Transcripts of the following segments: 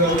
अरे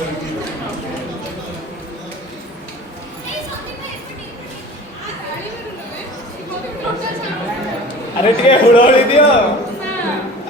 ठीक आहे हुळहुळी दियो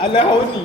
आलं होऊनी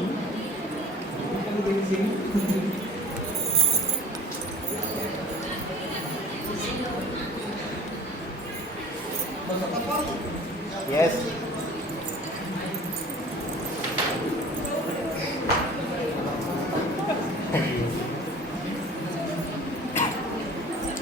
येस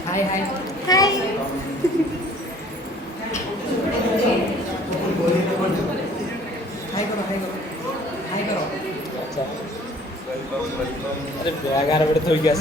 हाय हाय हाय हाय करो हाय करो हाय करो अच्छा अरे बैग आर बड़े थोड़ी गया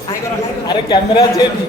हाय करो हाय करो अरे कैमरा છે ની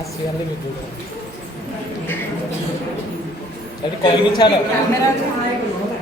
asli gitu jadi kalau ini cara camera से हाय करो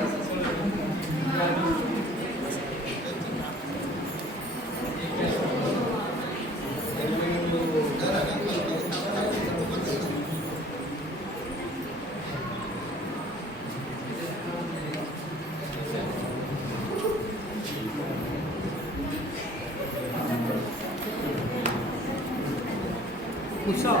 Push up.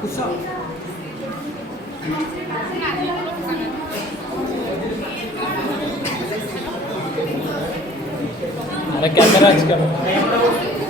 Push up. अरे कैमरा आज का